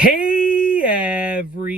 Hey everybody,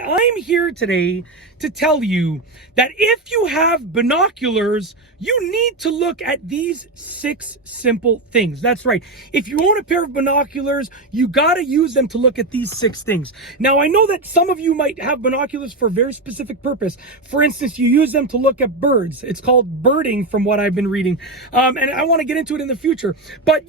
I'm here today to tell you that if you have binoculars, you need to look at these 6 simple things. That's right. If you own a pair of binoculars, you got to use them to look at these 6 things. Now, I know that some of you might have binoculars for a very specific purpose. For instance, you use them to look at birds. It's called birding from what I've been reading. And I want to get into it in the future. But,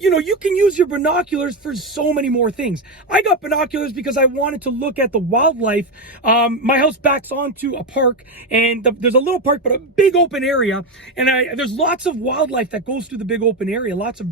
you can use your binoculars for so many more things. I got binoculars because I wanted to look at the wildlife. My house backs onto a park, and there's a little park, but a big open area. And there's lots of wildlife that goes through the big open area, lots of,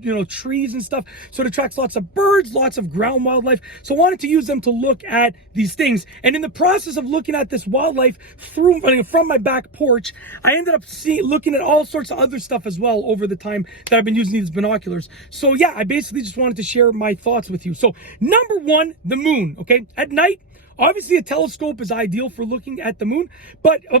trees and stuff. So it attracts lots of birds, lots of ground wildlife. So I wanted to use them to look at these things. And in the process of looking at this wildlife from my back porch, I ended up looking at all sorts of other stuff as well over the time that I've been using these binoculars. So yeah, I basically just wanted to share my thoughts with you. So number 1, the moon. Okay, at night, obviously a telescope is ideal for looking at the moon, but a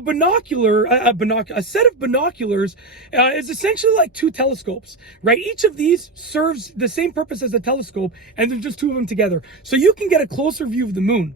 set of binoculars is essentially like 2 telescopes, right? Each of these serves the same purpose as a telescope, and there's just 2 of them together, so you can get a closer view of the moon.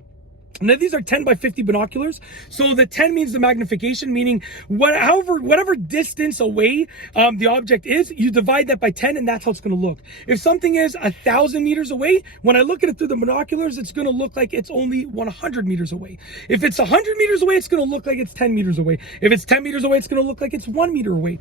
Now, these are 10 by 50 binoculars. So the 10 means the magnification, meaning whatever distance away the object is, you divide that by 10, and that's how it's going to look. If something is 1,000 meters away, when I look at it through the binoculars, it's going to look like it's only 100 meters away. If it's 100 meters away, it's going to look like it's 10 meters away. If it's 10 meters away, it's going to look like it's 1 meter away.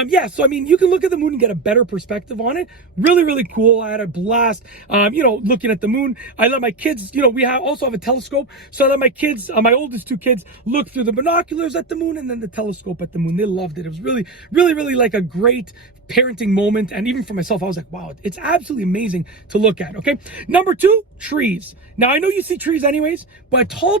So I mean, you can look at the moon and get a better perspective on it. Really, really cool. I had a blast, looking at the moon. I let my kids, we also have a telescope. So I let my kids, my oldest 2 kids, look through the binoculars at the moon and then the telescope at the moon. They loved it. It was really, really, really like a great parenting moment. And even for myself, I was like, wow, it's absolutely amazing to look at. Okay. Number 2, trees. Now, I know you see trees anyways, but tall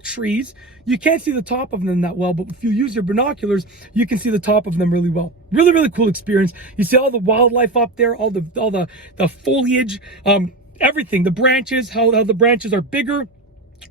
trees, you can't see the top of them that well. But if you use your binoculars, you can see the top of them really well. Really, really cool experience. You see all the wildlife up there, all the foliage, everything, the branches, how the branches are bigger,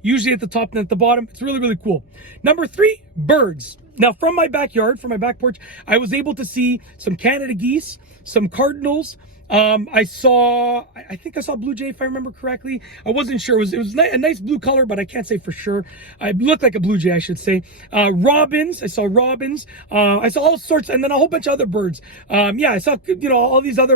usually at the top and at the bottom. It's really, really cool. Number 3, birds. Now, from my backyard, from my back porch, I was able to see some Canada geese, some cardinals. I think I saw blue jay, if I remember correctly. I wasn't sure. It was a nice blue color, but I can't say for sure. It looked like a blue jay, I should say. Robins. I saw robins. I saw all sorts, and then a whole bunch of other birds. I saw, all these other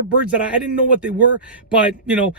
birds that I didn't know what they were, but,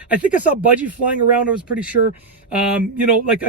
I think I saw budgie flying around. I was pretty sure. I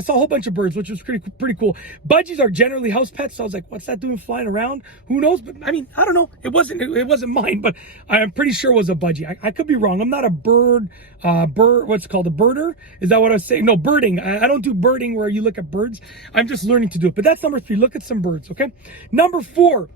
saw a whole bunch of birds, which was pretty cool. Budgies are generally house pets, so I was like, what's that doing flying around? Who knows? But I mean, I don't know. It wasn't mine, but I'm pretty sure it was a budgie. I could be wrong. I'm not a what's it called? A birder? Is that what I was saying? No, birding. I don't do birding where you look at birds. I'm just learning to do it. But that's number 3. Look at some birds, okay? Number 4,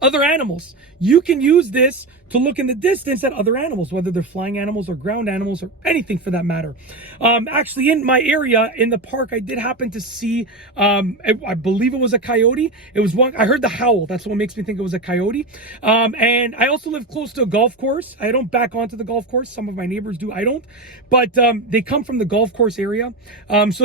other animals. You can use this to look in the distance at other animals, whether they're flying animals or ground animals or anything for that matter. Actually, in my area, in the park, I did happen to see, I believe it was a coyote. It was one, I heard the howl. That's what makes me think it was a coyote. And I also live close to a golf course. I don't back onto the golf course. Some of my neighbors do. I don't. But they come from the golf course area. So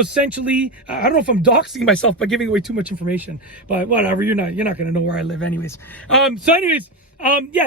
essentially, I don't know if I'm doxing myself by giving away too much information, but whatever. You're not going to know where I live anyways.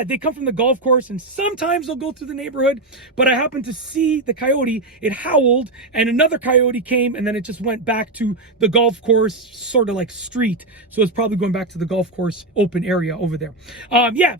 They come from the golf course, and sometimes they'll go through the neighborhood, but I happened to see the coyote. It howled, and another coyote came, and then it just went back to the golf course, sort of like street. So it's probably going back to the golf course open area over there.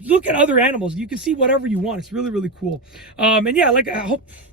Look at other animals. You can see whatever you want. It's really, really cool. I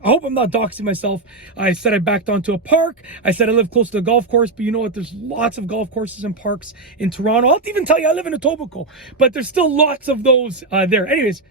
hope I'm not doxing myself. I said I backed onto a park. I said I live close to the golf course, but you know what? There's lots of golf courses and parks in Toronto. I'll even tell you I live in Etobicoke, but there's still lots of those there. Anyways,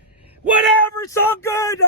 whatever, it's all good.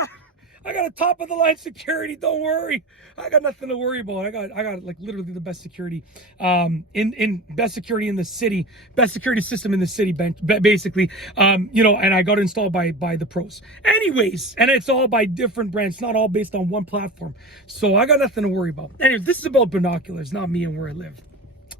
I got a top of the line security. Don't worry. I got nothing to worry about. I got like literally the best security, best security in the city, best security system in the city, basically. And I got it installed by the pros. Anyways, and it's all by different brands. It's not all based on one platform. So I got nothing to worry about. Anyways, this is about binoculars, not me and where I live.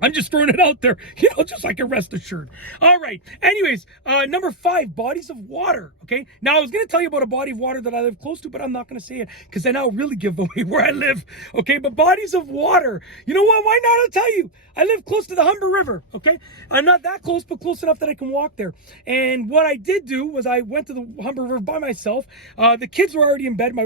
I'm just throwing it out there, just like a rest assured. All right. Anyways, number 5, bodies of water. Okay. Now I was going to tell you about a body of water that I live close to, but I'm not going to say it because then I'll really give away where I live. Okay. But bodies of water, you know what? Why not? I'll tell you. I live close to the Humber River. Okay. I'm not that close, but close enough that I can walk there. And what I did do was I went to the Humber River by myself. The kids were already in bed. My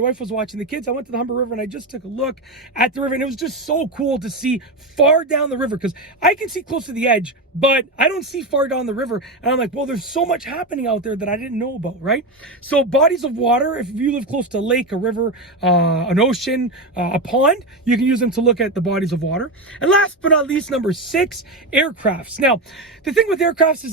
wife was watching the kids. I went to the Humber River and I just took a look at the river, and it was just so cool to see far down the river because I can see close to the edge, but I don't see far down the river. And I'm like, well, there's so much happening out there that I didn't know about, right? So bodies of water, if you live close to a lake, a river, an ocean, a pond, you can use them to look at the bodies of water. And last but not least, number 6, aircrafts. Now, the thing with aircrafts is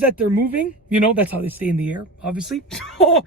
that they're moving. That's how they stay in the air, obviously. So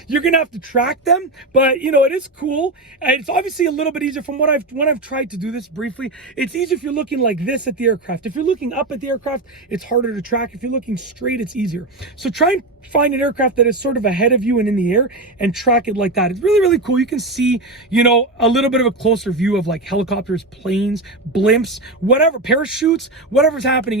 you're going to have to track them, but it is cool. And it's obviously a little bit easier from when I've tried to do this briefly. It's easier if you're looking like this at the aircraft. If you're looking up at the aircraft, it's harder to track. If you're looking straight, it's easier. So try and find an aircraft that is sort of ahead of you and in the air and track it like that. It's really, really cool. You can see, a little bit of a closer view of like helicopters, planes, blimps, whatever, parachutes, whatever's happening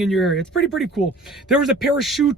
in your area. It's pretty cool. There was a parachute,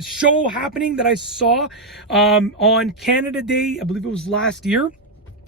show happening that I saw on Canada Day. I believe it was last year.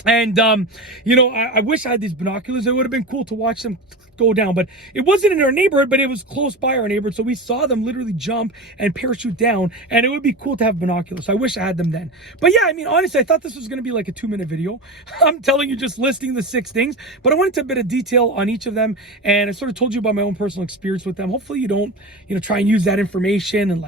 And, I wish I had these binoculars. It would have been cool to watch them go down, but it wasn't in our neighborhood, but it was close by our neighborhood. So we saw them literally jump and parachute down, and it would be cool to have binoculars. So I wish I had them then. But yeah, honestly, I thought this was going to be like a 2-minute video. I'm telling you, just listing the 6 things, but I went into a bit of detail on each of them. And I sort of told you about my own personal experience with them. Hopefully you don't, try and use that information. And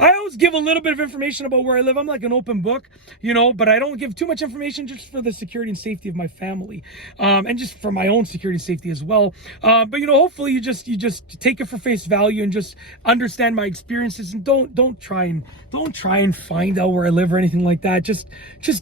I always give a little bit of information about where I live. I'm like an open book, but I don't give too much information just for the security and safety of my family, and just for my own security and safety as well. But hopefully you just take it for face value and just understand my experiences, and don't try and find out where I live or anything like that. Just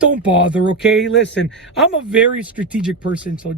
don't bother. Okay, listen, I'm a very strategic person, so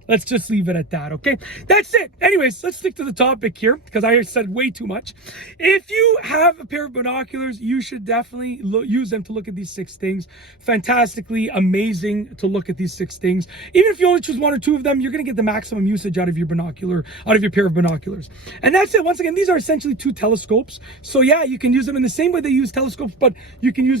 let's just leave it at that, okay? That's it. Anyways, let's stick to the topic here because I said way too much. If you have a pair of binoculars, you should definitely use them to look at these 6 things. Fantastically amazing to look at these 6 things. Even if you only choose 1 or 2 of them, you're going to get the maximum usage out of your pair of binoculars. And that's it. Once again, these are essentially 2 telescopes. So yeah, you can use them in the same way they use telescopes, but you can use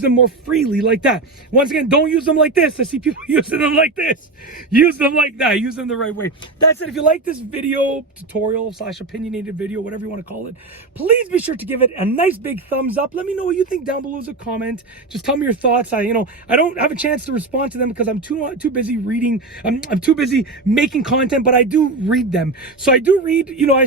them more freely like that. Once again, don't use them like this. I see people using them like this. Use them like that. Use them the right way. That's it. If you like this video, tutorial / opinionated video, whatever you want to call it, please be sure to give it a nice big thumbs up. Let me know what you think down below as a comment. Just tell me your thoughts. I don't have a chance to respond to them because I'm too busy reading. I'm too busy making content, but I do read them. So I do read, I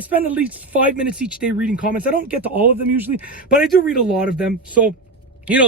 spend at least 5 minutes each day reading comments. I don't get to all of them usually, but I do read a lot of them. So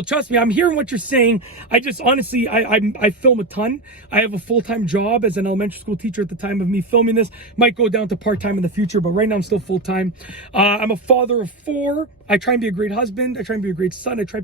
trust me, I'm hearing what you're saying. I just honestly, I film a ton. I have a full-time job as an elementary school teacher at the time of me filming this. Might go down to part-time in the future, but right now I'm still full-time. I'm a father of 4. I try and be a great husband. I try and be a great son. I try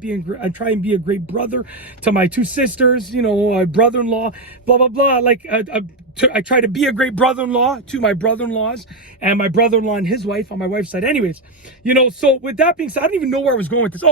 and be a great brother to my 2 sisters, brother-in-law, blah, blah, blah. I try to be a great brother-in-law to my brother-in-laws and my brother-in-law and his wife on my wife's side. Anyways, so with that being said, I don't even know where I was going with this.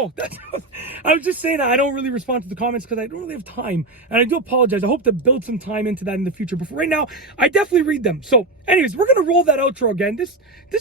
I was just saying that I don't really respond to the comments because I don't really have time. And I do apologize. I hope to build some time into that in the future. But for right now, I definitely read them. So anyways, we're going to roll that outro again. This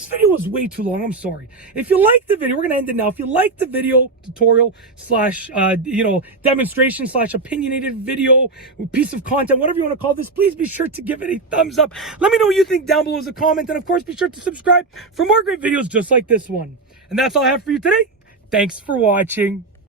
video was way too long. I'm sorry. If you like the video, we're going to end it now. If you like the video, tutorial / demonstration / opinionated video, piece of content, whatever you want to call this, please be sure to give it a thumbs up. Let me know what you think down below as a comment. And of course, be sure to subscribe for more great videos just like this one. And that's all I have for you today. Thanks for watching.